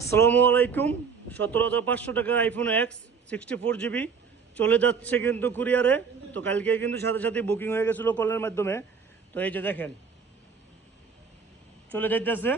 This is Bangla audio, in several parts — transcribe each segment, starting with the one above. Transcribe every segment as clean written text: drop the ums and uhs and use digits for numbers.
আসসালামু আলাইকুম। 17,500 টাকা আইফোন এক্স 64 GB চলে যাচ্ছে কিন্তু কুরিয়ারে। তো কালকে কিন্তু সাথে সাথে বুকিং হয়ে গেছিলো কলের মাধ্যমে। তো এই যে দেখেন চলে যাইতেছে।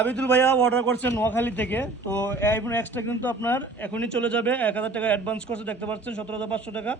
আবিদুল ভাইয়া অর্ডার করছেন নোয়াখালী থেকে। তো আইফোন এক্সটা কিন্তু আপনার এখনই চলে যাবে। 1,000 টাকা অ্যাডভান্স করছে, দেখতে পাচ্ছেন 17,500 টাকা,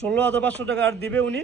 16,500 টাকা আর দিবে উনি।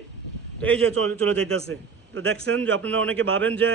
তো এই যে চলে যাইতেছে। তো দেখছেন যে আপনারা অনেকে ভাবেন যে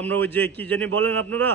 আমরা ওই যে কি জানি বলেন আপনারা,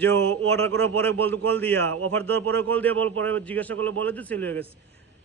যে অর্ডার করার পরে বলতে কল দিয়া, অফার দেওয়ার পরে কল দিয়ে পরে জিজ্ঞাসা করলে বলে যে সেল হয়ে গেছে।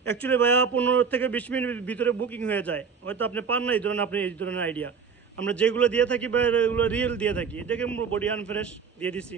অ্যাকচুয়ালি ভাইয়া 15 থেকে 20 মিনিট ভিতরে বুকিং হয়ে যায়। হয়তো আপনি পান না এই ধরনের, আপনি এই ধরনের আইডিয়া। আমরা যেগুলো দিয়ে থাকি বা এগুলো রিয়েল দিয়ে থাকি। দেখে বডি আনফ্রেশ দিয়ে দিছি,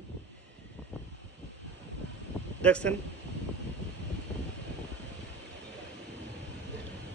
দেখছেন।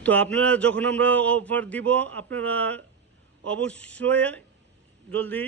তো আপনারা যখন আমরা অফার দিব, আপনারা অবশ্যই জলদি